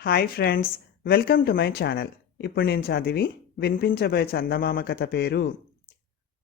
Hi friends, welcome to my channel. ఇప్పుడు నేను చదివి వినిపించబోయే చందమామ కథ పేరు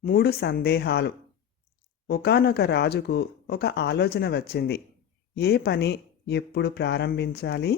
మూడు సందేహాలు. ఒకానొక రాజుకు ఒక ఆలోచన వచ్చింది. ఏ పని ఎప్పుడు ప్రారంభించాలి,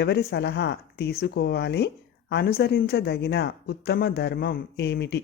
ఎవరి సలహా తీసుకోవాలి, అనుసరించదగిన ఉత్తమ ధర్మం ఏమిటి?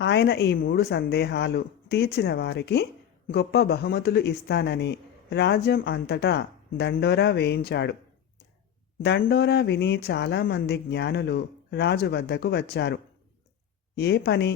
ఆయన ఈ మూడు సందేహాలు తీర్చిన వారికి గొప్ప బహుమతులు ఇస్తానని రాజ్యం అంతటా దండోరా వేయించాడు. దండోరా విని చాలామంది జ్ఞానులు రాజు వద్దకు వచ్చారు. ఏ పని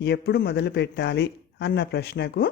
ఎప్పుడు మొదలుపెట్టాలి అన్న ప్రశ్నకు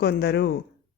కొందరు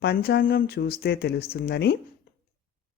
పంచాంగం చూస్తే తెలుస్తుందని,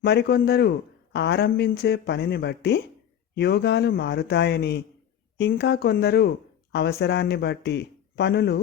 మరికొందరు ఆరంభించే పనిని బట్టి యోగాలు మారుతాయని, ఇంకా కొందరు అవసరాన్ని బట్టి పనులు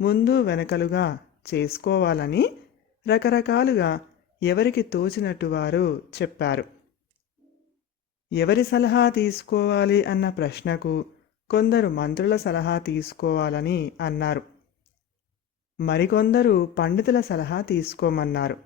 ముందు వెనకలుగా చేసుకోవాలని రకరకాలుగా ఎవరికి తోచినట్టు వారు చెప్పారు. ఎవరి సలహా తీసుకోవాలి అన్న ప్రశ్నకు కొందరు మంత్రుల సలహా తీసుకోవాలని అన్నారు. మరికొందరు పండితుల సలహా తీసుకోమన్నారు.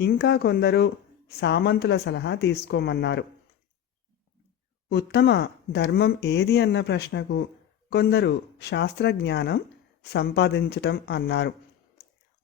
ఇంకా కొందరు సామంతుల సలహా తీసుకోమన్నారు. ఉత్తమ ధర్మం ఏది అన్న ప్రశ్నకు కొందరు శాస్త్రజ్ఞానం సంపాదించటం అన్నారు.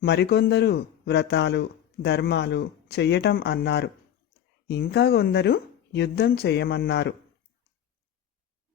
మరికొందరు వ్రతాలు ధర్మాలు చెయ్యటం అన్నారు. ఇంకా కొందరు యుద్ధం చేయమన్నారు.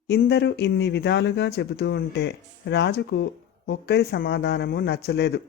ఇందరూ ఇన్ని విధాలుగా చెబుతూ ఉంటే రాజుకు ఒక్కరి సమాధానము నచ్చలేదు.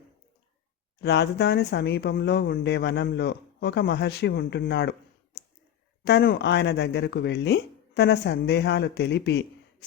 రాజధాని సమీపంలో ఉండే వనంలో ఒక మహర్షి ఉంటున్నాడు. తను ఆయన దగ్గరకు వెళ్ళి తన సందేహాలు తెలిపి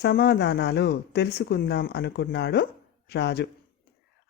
సమాధానాలు తెలుసుకుందాం అనుకున్నాడు రాజు.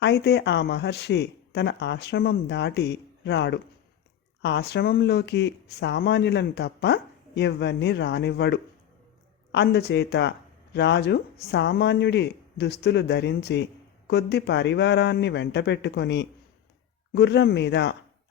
అయితే ఆ మహర్షి తన ఆశ్రమం దాటి రాడు. ఆశ్రమంలోకి సామాన్యులను తప్ప ఎవ్వరిని రానివ్వడు. అందుచేత రాజు సామాన్యుడి దుస్తులు ధరించి కొద్ది పరివారాన్ని వెంట పెట్టుకొని గుర్రం మీద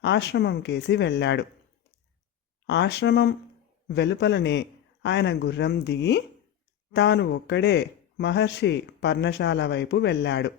ఆశ్రమం కేసి వెళ్ళాడు. ఆశ్రమం వెలుపలనే ఆయన గుర్రం దిగి తాను ఒక్కడే మహర్షి పర్ణశాల వైపు వెళ్ళాడు.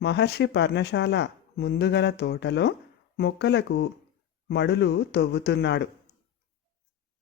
మహర్షి పర్ణశాల ముందుగల తోటలో మొక్కలకు మడులు తవ్వుతున్నాడు.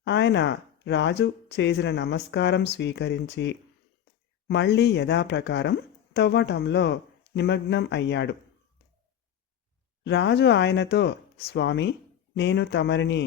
ఆయన రాజు చేసిన నమస్కారం స్వీకరించి మళ్ళీ యథాప్రకారం తవ్వటంలో నిమగ్నం అయ్యాడు. రాజు ఆయనతో, స్వామి, నేను తమరిని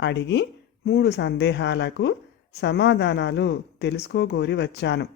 అడిగి 3 సందేహాలకు సమాధానాలు తెలుసుకోగోరి వచ్చాను.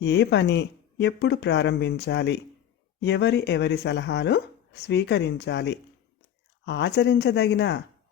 ఏ పని ఎప్పుడు ప్రారంభించాలి, ఎవరి సలహాలు స్వీకరించాలి, ఆచరించదగిన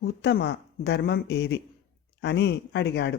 ఉత్తమ ధర్మం ఏది అని అడిగాడు.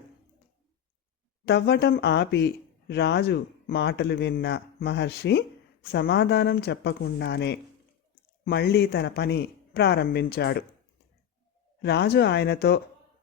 తవ్వటం ఆపి రాజు మాటలు విన్న మహర్షి సమాధానం చెప్పకుండానే మళ్ళీ తన పని ప్రారంభించాడు. రాజు ఆయనతో,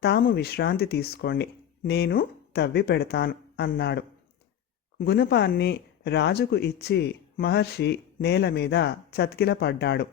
తాము విశ్రాంతి తీసుకోండి, నేను తవ్వి పెడతాను అన్నాడు. గుణపాన్ని రాజుకు ఇచ్చి మహర్షి నేల మీద చతికిలపడ్డాడు.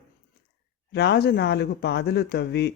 రాజు 4 పాదులు తవ్వి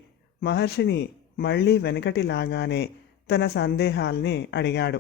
మహర్షిని మళ్ళీ వెనకటిలాగానే తన సందేహాల్ని అడిగాడు.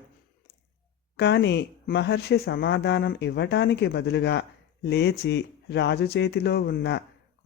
కానీ మహర్షి సమాధానం ఇవ్వటానికి బదులుగా లేచి రాజు చేతిలో ఉన్న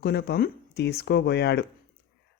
గుణపం తీసుకోబోయాడు.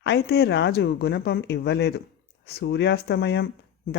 అయితే రాజు గుణపం ఇవ్వలేదు. సూర్యాస్తమయం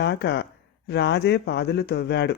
దాకా రాజే పాదులు తవ్వాడు.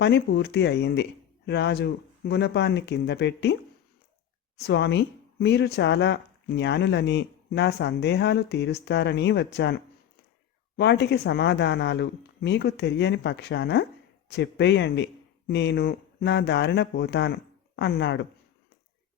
పని పూర్తి అయింది. రాజు గుణపాన్ని కింద పెట్టి, స్వామి, మీరు చాలా జ్ఞానులని, నా సందేహాలు తీరుస్తారని వచ్చాను. వాటికి సమాధానాలు మీకు తెలియని పక్షాన చెప్పేయండి, నేను నా దారిన పోతాను అన్నాడు.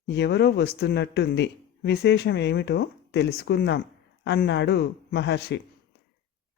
ఎవరో వస్తున్నట్టుంది, విశేషం ఏమిటో తెలుసుకుందాం అన్నాడు మహర్షి.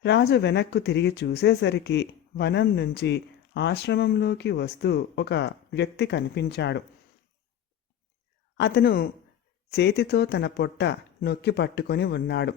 రాజు వెనక్కు తిరిగి చూసేసరికి వనం నుంచి ఆశ్రమంలోకి వస్తూ ఒక వ్యక్తి కనిపించాడు. అతను చేతితో తన పొట్ట నొక్కి పట్టుకొని ఉన్నాడు.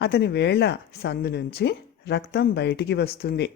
అతని వేళ్ల సందు నుంచి రక్తం బయటికి వస్తుంది.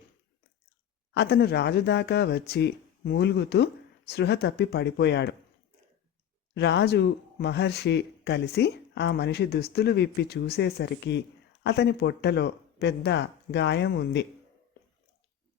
అతను రాజు దాకా వచ్చి మూలుగుతూ స్పృహ తప్పి పడిపోయాడు. రాజు మహర్షి కలిసి ఆ మనిషి దుస్తులు విప్పి చూసేసరికి అతని పొట్టలో పెద్ద గాయం ఉంది.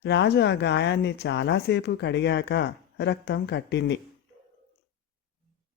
రాజు ఆ గాయాన్ని చాలాసేపు కడిగాక రక్తం కట్టింది.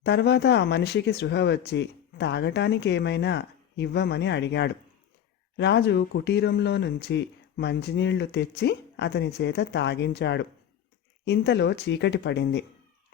తర్వాత ఆ మనిషికి స్పృహ వచ్చి తాగటానికి ఏమైనా ఇవ్వమని అడిగాడు. రాజు కుటీరంలో నుంచి మంచినీళ్లు తెచ్చి అతని చేత తాగించాడు. ఇంతలో చీకటి పడింది.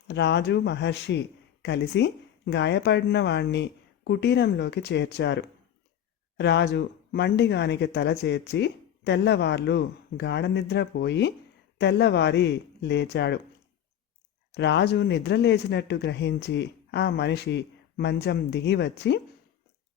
రాజు మహర్షి కలిసి గాయపడిన వాణ్ణి కుటీరంలోకి చేర్చారు. రాజు మండిగానికి తల చేర్చి తెల్లవార్లు గాఢనిద్రపోయి తెల్లవారి లేచాడు. రాజు నిద్రలేచినట్టు గ్రహించి ఆ మనిషి మంచం దిగి వచ్చి,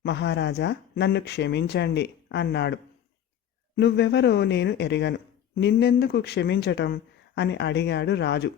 మహారాజా, నన్ను క్షమించండి అన్నాడు. నువ్వెవరో నేను ఎరగను, నిన్నెందుకు క్షమించటం అని అడిగాడు రాజు.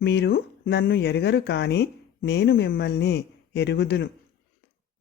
మీరు నన్ను ఎరగరు, కానీ నేను మిమ్మల్ని ఎరుగుదును.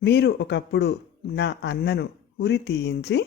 మీరు ఒకప్పుడు నా అన్నను ఉరి తీయించి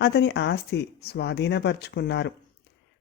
అతని ఆస్తి స్వాధీనపరుచుకున్నారు.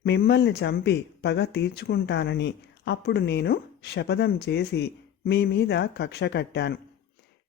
మిమ్మల్ని చంపి పగ తీర్చుకుంటానని అప్పుడు నేను శపథం చేసి మీ మీద కక్ష కట్టాను.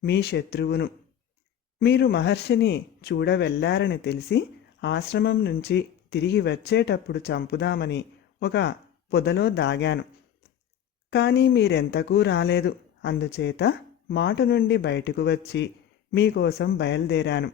మీ శత్రువును. మీరు మహర్షిని చూడవెళ్లారని తెలిసి ఆశ్రమం నుంచి తిరిగి వచ్చేటప్పుడు చంపుదామని ఒక పొదలో దాగాను. కానీ మీరెంతకూ రాలేదు. అందుచేత మాట నుండి బయటకు వచ్చి మీకోసం బయలుదేరాను.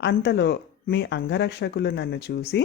అంతలో మీ అంగరక్షకులు నన్ను చూసి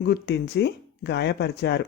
గుర్తించి గాయపరిచారు.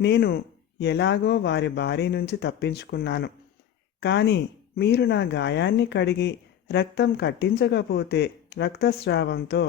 నేను ఎలాగో వారి బారి నుంచి తప్పించుకున్నాను. కానీ మీరు నా గాయాన్ని కడిగి రక్తం కట్టించకపోతే రక్తస్రావంతో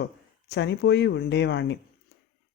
చనిపోయి ఉండేవాణ్ణి.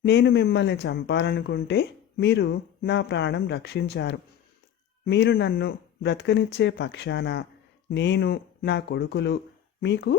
నేను మిమ్మల్ని చంపాలనుకుంటే మీరు నా ప్రాణం రక్షించారు. మీరు నన్ను బ్రతకనిచ్చే పక్షాన నేను, నా కొడుకులు మీకు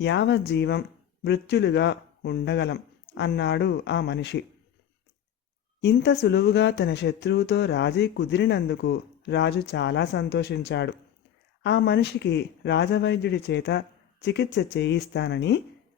యావజ్జీవం మృత్యులుగా ఉండగలం అన్నాడు ఆ మనిషి. ఇంత సులువుగా తన శత్రువుతో రాజీ కుదిరినందుకు రాజు చాలా సంతోషించాడు. ఆ మనిషికి రాజవైద్యుడి చేత చికిత్స చేయిస్తానని,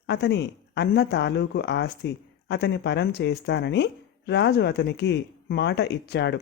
అతని అన్న తాలూకు ఆస్తి అతని పరం చేస్తానని రాజు అతనికి మాట ఇచ్చాడు.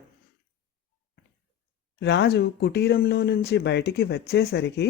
రాజు కుటీరంలో నుంచి బయటికి వచ్చేసరికి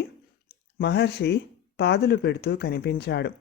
మహర్షి పాదులు పెడుతూ కనిపించాడు.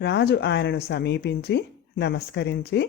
రాజు ఆయనను సమీపించి నమస్కరించి,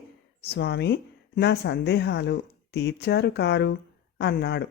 స్వామి, నా సందేహాలు తీర్చారు కారు అన్నాడు.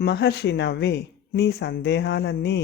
మహర్షి నవ్వి, నీ సందేహాలన్నీ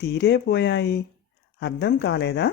తీరేపోయాయి. అర్థం కాలేదా?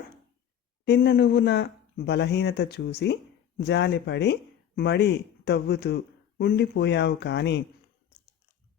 నిన్న నువ్వు నా బలహీనత చూసి జాలిపడి మడి తవ్వుతూ ఉండిపోయావు, కానీ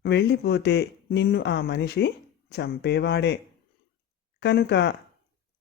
వెళ్ళిపోతే నిన్ను ఆ మనిషి చంపేవాడే. కనుక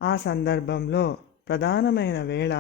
ఆ సందర్భంలో ప్రధానమైన వేళ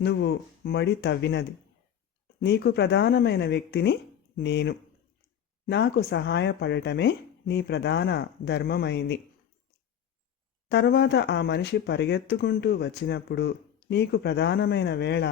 నువ్వు మడి తవ్వినది. నీకు ప్రధానమైన వ్యక్తిని నేను. నాకు సహాయపడటమే నీ ప్రధాన ధర్మమైంది. తర్వాత ఆ మనిషి పరిగెత్తుకుంటూ వచ్చినప్పుడు నీకు ప్రధానమైన వేళ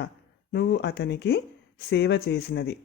నువ్వు అతనికి సేవ చేసినది.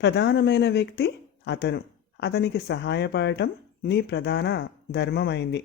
ప్రధానమైన వ్యక్తి అతను. అతనికి సహాయపడటం నీ ప్రధాన ధర్మమైంది.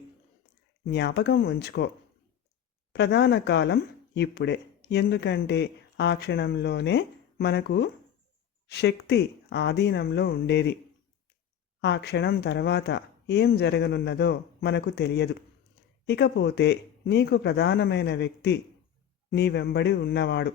జ్ఞాపకం ఉంచుకో. ప్రధాన కాలం ఇప్పుడే. ఎందుకంటే ఆ క్షణంలోనే మనకు శక్తి ఆధీనంలో ఉండేది. ఆ క్షణం తర్వాత ఏం జరగనున్నదో మనకు తెలియదు. ఇకపోతే నీకు ప్రధానమైన వ్యక్తి నీ వెంబడి ఉన్నవాడు.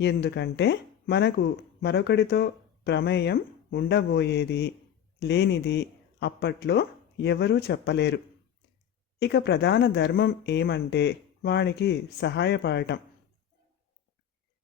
ఎందుకంటే మనకు మరొకడితో ప్రమేయం ఉండబోయేది లేనిది అప్పట్లో ఎవరూ చెప్పలేరు. ఇక ప్రధాన ధర్మం ఏమంటే వాడికి సహాయపడటం.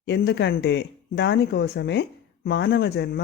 ఎందుకంటే దానికోసమే మానవ జన్మ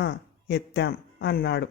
ఎత్తాం అన్నాడు.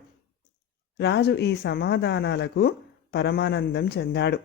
రాజు ఈ సమాధానాలకు పరమానందం చెందాడు.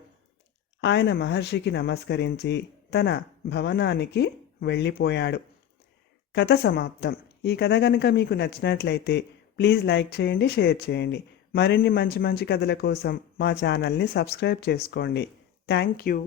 ఆయన మహర్షికి నమస్కరించి తన భవనానికి వెళ్ళిపోయాడు. కథ సమాప్తం. ఈ కథ కనుక మీకు నచ్చినట్లయితే ప్లీజ్ లైక్ చేయండి, షేర్ చేయండి. మరిన్ని మంచి మంచి కథల కోసం మా ఛానల్ని సబ్స్క్రైబ్ చేసుకోండి. Thank you.